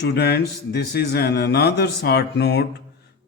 students, this is another short note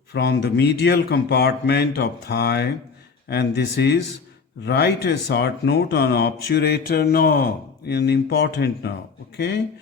from the medial compartment of thigh, and this is write a short note on obturator nerve, an important nerve. Okay,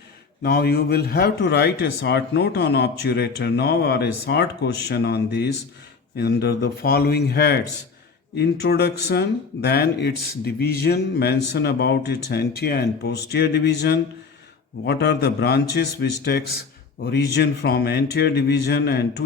now you will have to write a short note on obturator nerve or a short question on this under the following heads: introduction, then its division, mention about its anterior and posterior division, what are the branches which takes origin from anterior division and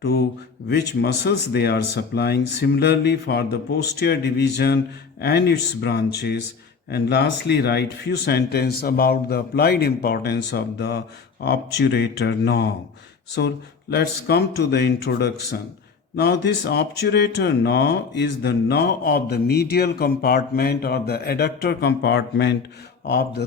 to which muscles they are supplying. Similarly for the posterior division and its branches. And lastly, write few sentences about the applied importance of the obturator nerve. So let's come to the introduction. Now this obturator nerve is the nerve of the medial compartment or the adductor compartment of the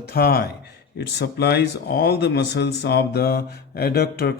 thigh. It supplies all the muscles of the adductor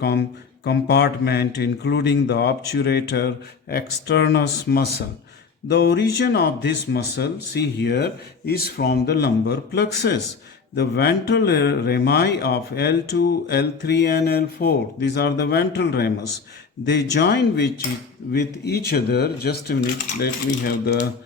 compartment, including the obturator externus muscle. The origin of this muscle, see here, is from the lumbar plexus. The ventral rami of L2, L3 and L4, these are the ventral ramus. They join with each other. Just a minute, let me have the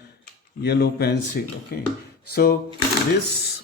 yellow pencil. Okay, so this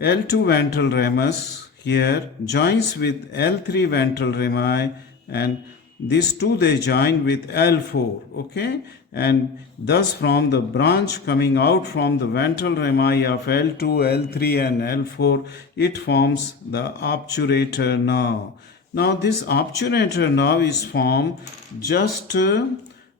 L2 ventral ramus here joins with L3 ventral rami, and these two they join with L4. Okay, and thus from the branch coming out from the ventral rami of L2, L3 and L4, it forms the obturator nerve. Now this obturator nerve is formed just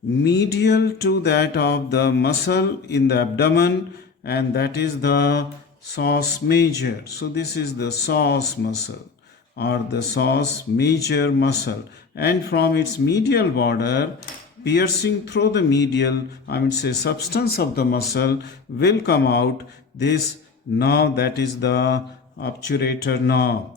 medial to that of the muscle in the abdomen, and that is the psoas major. So this is the psoas muscle or the psoas major muscle, and from its medial border piercing through the medial, substance of the muscle, will come out this nerve, that is the obturator nerve.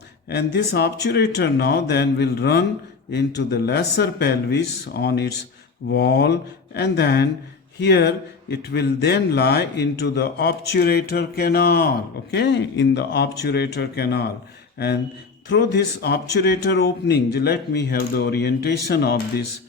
And this obturator nerve then will run into the lesser pelvis on its wall, and then here it will then lie into the obturator canal. Okay, in the obturator canal, and through this obturator opening, let me have the orientation of this.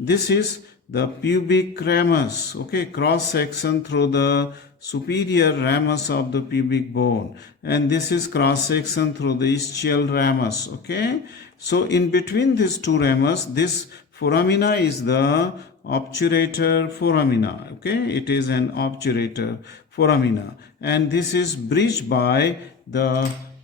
This is the pubic ramus. Okay, cross section through the superior ramus of the pubic bone, and this is cross section through the ischial ramus. Okay, so in between these two ramus, this foramina is the obturator foramina. Okay, it is an obturator foramina, and this is bridged by the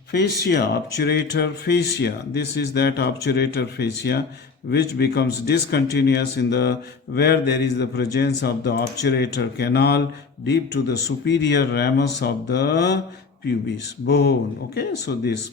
fascia, obturator fascia. This is that obturator fascia which becomes discontinuous in the where there is the presence of the obturator canal deep to the superior ramus of the pubis bone. Okay, so this,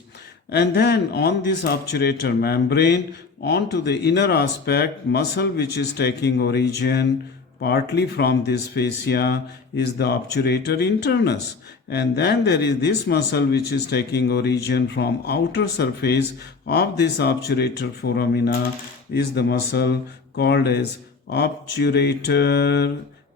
and then on this obturator membrane onto the inner aspect muscle which is taking origin partly from this fascia is the obturator internus, and then there is this muscle which is taking origin from outer surface of this obturator foramina is the muscle called as obturator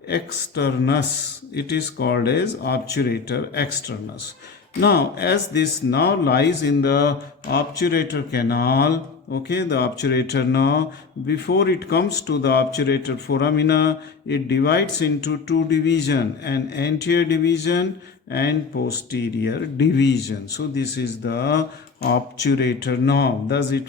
externus. It is called as obturator externus. Now as this now lies in the obturator canal, okay, the obturator nerve, before it comes to the obturator foramina, it divides into two divisions, an anterior division and posterior division. So this is the obturator nerve. Thus it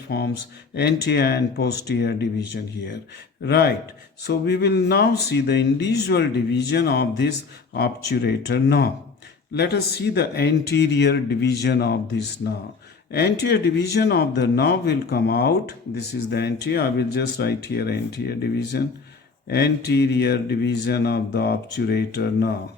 forms anterior and posterior division here. Right. So we will now see the individual division of this obturator nerve. Let us see the anterior division of this nerve. Anterior division of the nerve will come out. This is the anterior. I will just write here anterior division. Anterior division of the obturator nerve.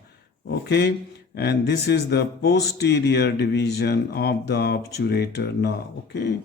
Okay. And this is the posterior division of the obturator nerve. Okay.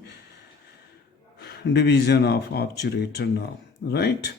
Division of obturator nerve. Right.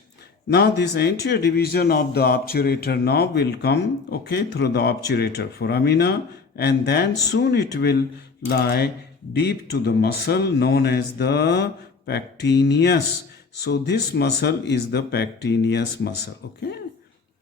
Now this anterior division of the obturator nerve will come, okay, through the obturator foramina, and then soon it will lie deep to the muscle known as the pectineus. So this muscle is the pectineus muscle. Okay,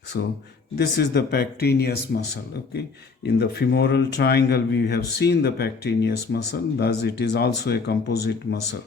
so This is the pectineus muscle. Okay, in the femoral triangle we have seen the pectineus muscle, thus it is also a composite muscle.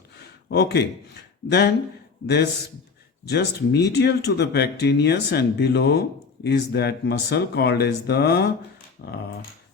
Okay, then this just medial to the pectineus and below is that muscle called as the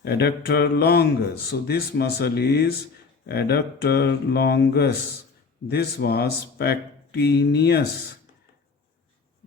adductor longus. So this muscle is adductor longus. This was pectineus.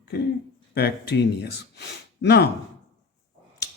Okay, pectineus. Now,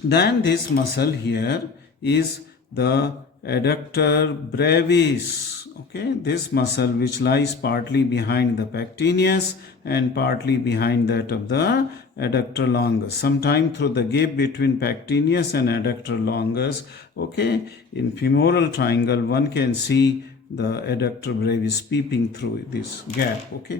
then this muscle here is the adductor brevis. Okay, this muscle which lies partly behind the pectineus and partly behind that of the adductor longus. Sometime through the gap between pectineus and adductor longus. Okay, in femoral triangle one can see the adductor brevis peeping through this gap. Okay,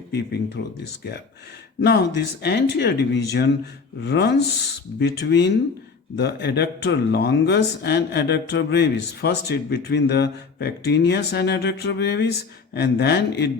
peeping through this gap. Now this anterior division runs between the adductor longus and adductor brevis. First it between the pectineus and adductor brevis, and then it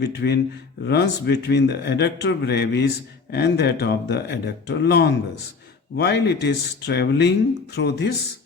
runs between the adductor brevis and that of the adductor longus. While it is traveling through this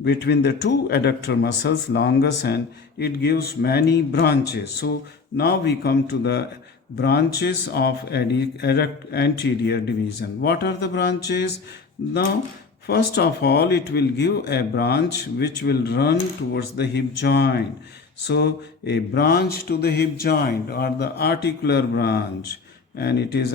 between the two adductor muscles, longus, and it gives many branches. So now we come to the branches of anterior division. What are the branches? Now, first of all, it will give a branch which will run towards the hip joint. So, a branch to the hip joint or the articular branch, and it is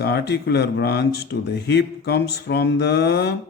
articular branch to the hip comes from the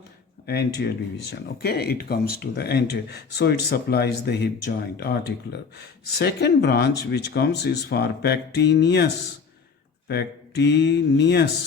anterior division. Okay, it comes to the anterior, so it supplies the hip joint, articular. Second branch which comes is for pectineus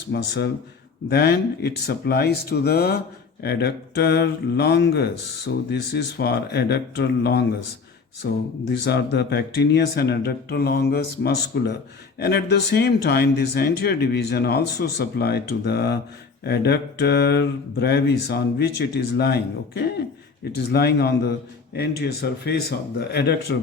muscle. Then it supplies to the adductor longus. So this is for adductor longus. So these are the pectineus and adductor longus muscular. And at the same time, this anterior division also supply to the adductor brevis on which it is lying. Okay, it is lying on the anterior surface of the adductor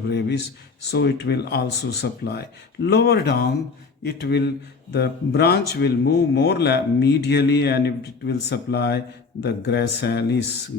brevis, so it will also supply. Lower down, the branch will move more medially and it will supply the gracilis.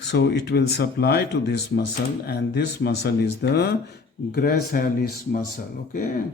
So it will supply to this muscle, and this muscle is the gracilis muscle. Okay,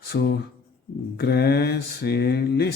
so gracilis,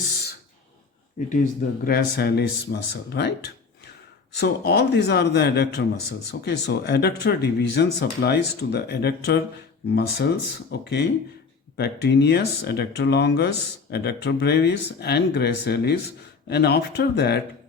it is the gracilis muscle, right? So all these are the adductor muscles. Okay, so adductor division supplies to the adductor muscles. Okay, pectineus, adductor longus, adductor brevis, and gracilis. And after that,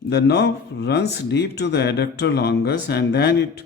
the nerve runs deep to the adductor longus, and then it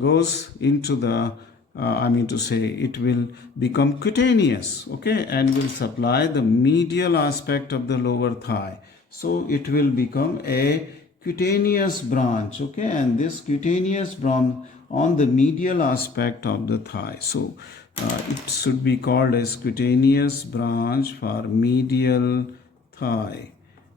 goes into the it will become cutaneous. Okay, and will supply the medial aspect of the lower thigh. So it will become a cutaneous branch. Okay, and this cutaneous branch on the medial aspect of the thigh. So it should be called as cutaneous branch for medial thigh.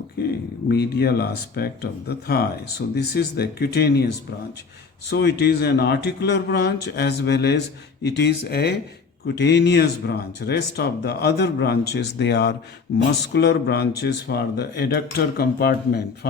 Okay, medial aspect of the thigh. So this is the cutaneous branch. So it is an articular branch as well as it is a cutaneous branch. Rest of the other branches, they are muscular branches for the adductor compartment,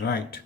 right?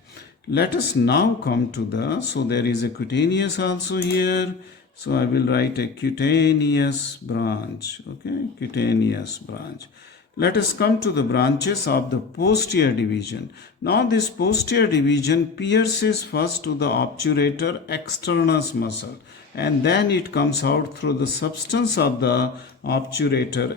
Let us now come to so there is a cutaneous also here. So I will write a cutaneous branch. Okay, cutaneous branch. Let us come to the branches of the posterior division. Now this posterior division pierces first to the obturator externus muscle, and then it comes out through the substance of the obturator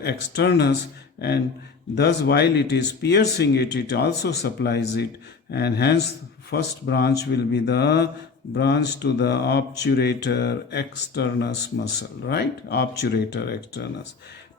externus, and thus while it is piercing it, it also supplies it, and hence first branch will be the branch to the obturator externus muscle, right? Obturator externus.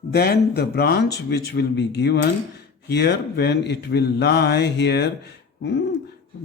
Then the branch which will be given here when it will lie here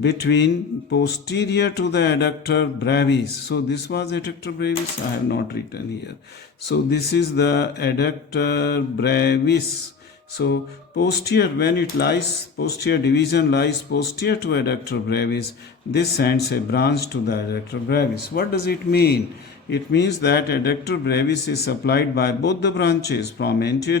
between posterior to the adductor brevis. So this was adductor brevis, I have not written here. So this is the adductor brevis. So posterior, when it lies, posterior division lies posterior to adductor brevis, this sends a branch to the adductor brevis. What does it mean? It means that adductor brevis is supplied by both the branches, from anterior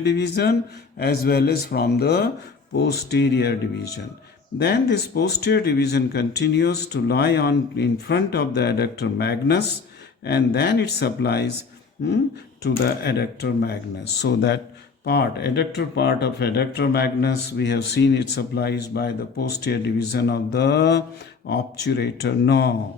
division as well as from the posterior division. Then this posterior division continues to lie on in front of the adductor magnus, and then it supplies to the adductor magnus. So that part, adductor part of adductor magnus, we have seen it supplies by the posterior division of the obturator nerve.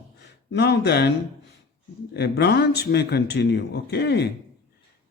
Now then, a branch may continue, okay,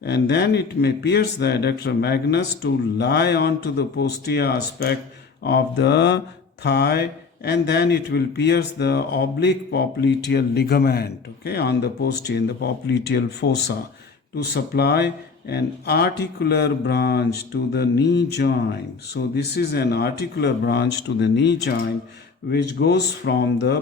and then it may pierce the adductor magnus to lie onto the posterior aspect of the thigh, and then it will pierce the oblique popliteal ligament, okay, on the posterior, in the popliteal fossa, to supply an articular branch to the knee joint. So this is an articular branch to the knee joint which goes from the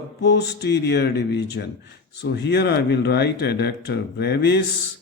posterior division. So here I will write adductor brevis,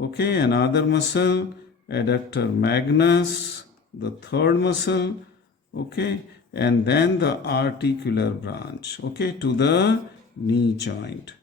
okay, another muscle, adductor magnus, the third muscle, okay, and then the articular branch, okay, to the knee joint,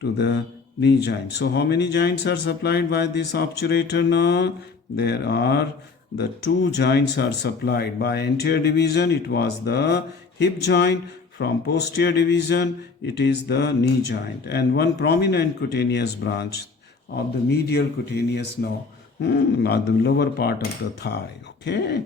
to the knee joint. So how many joints are supplied by this obturator nerve? There are the two joints are supplied. By anterior division it was the hip joint, from posterior division it is the knee joint, and one prominent cutaneous branch of the medial cutaneous nerve, the lower part of the thigh, okay.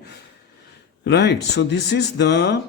Right, so this is the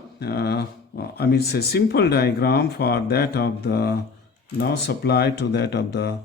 it's a simple diagram for that of the nerve supply to that of the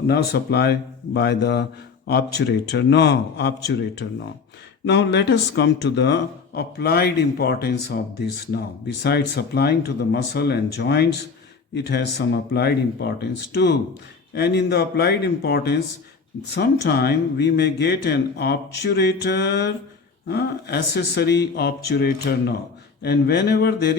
nerve supply by the obturator nerve. Now let us come to the applied importance of this nerve. Besides supplying to the muscle and joints, it has some applied importance too. And in the applied importance, sometime we may get an obturator, accessory obturator nerve. And whenever there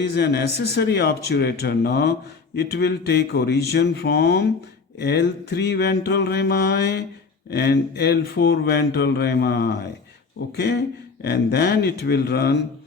is an accessory obturator nerve, it will take origin from L3 ventral rami and L4 ventral rami, okay, and then it will run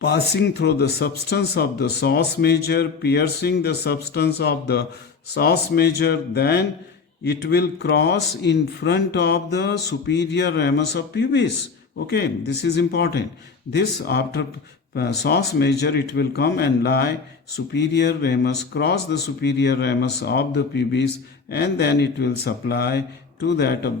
passing through the substance of the psoas major, piercing the substance of the psoas major, then it will cross in front of the superior ramus of pubis. Okay, this is important. This after psoas major, it will come and lie superior ramus, cross the superior ramus of the pubis, and then it will supply to that of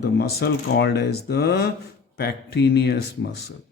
the muscle called as the pectineus muscle.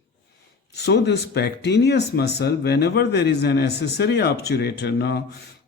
So this pectineus muscle, whenever there is an accessory obturator nerve,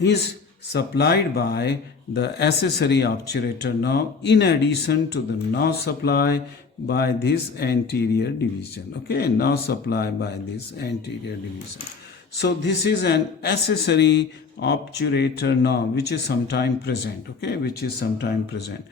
is supplied by the accessory obturator nerve in addition to the nerve supply by this anterior division. Okay, nerve supply by this anterior division. So this is an accessory obturator nerve which is sometime present. Okay, which is sometime present.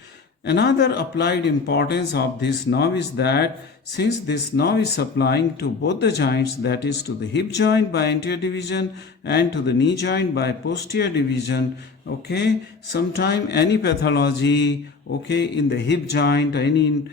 Another applied importance of this nerve is that since this nerve is supplying to both the joints, that is to the hip joint by anterior division and to the knee joint by posterior division, okay, sometime any pathology, okay, in the hip joint, any,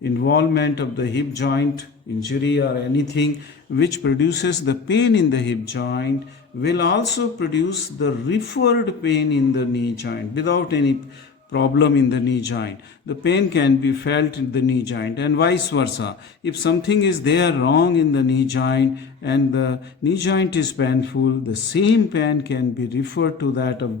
involvement of the hip joint, injury or anything which produces the pain in the hip joint will also produce the referred pain in the knee joint without any problem in the knee joint. The pain can be felt in the knee joint and vice versa. If something is there wrong in the knee joint and the knee joint is painful, the same pain can be referred to that of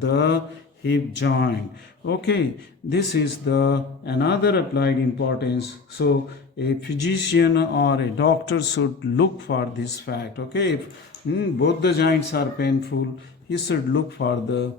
the hip joint. Okay, this is the another applied importance. So a physician or a doctor should look for this fact. Okay, if both the joints are painful, he should look for the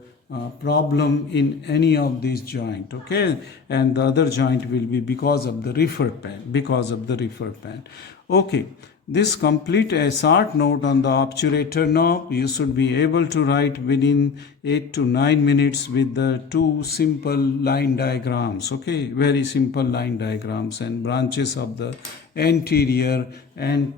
problem in any of these joint, okay, and the other joint will be because of the referred pain, okay. This complete a short note on the obturator nerve. You should be able to write within 8 to 9 minutes with the two simple line diagrams, okay, very simple line diagrams and branches of the anterior and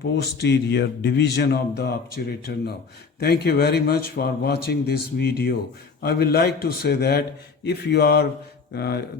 posterior division of the obturator nerve. Thank you very much for watching this video. I would like to say that if you are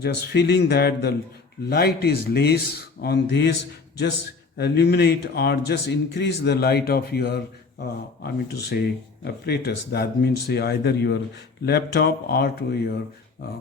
just feeling that the light is less on this, just illuminate or just increase the light of your I mean to say apparatus. That means either your laptop or to your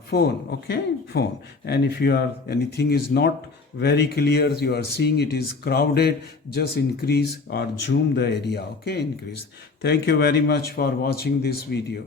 phone. Okay, phone. And if you are anything is not very clear, you are seeing it is crowded, just increase or zoom the area. Okay, increase. Thank you very much for watching this video.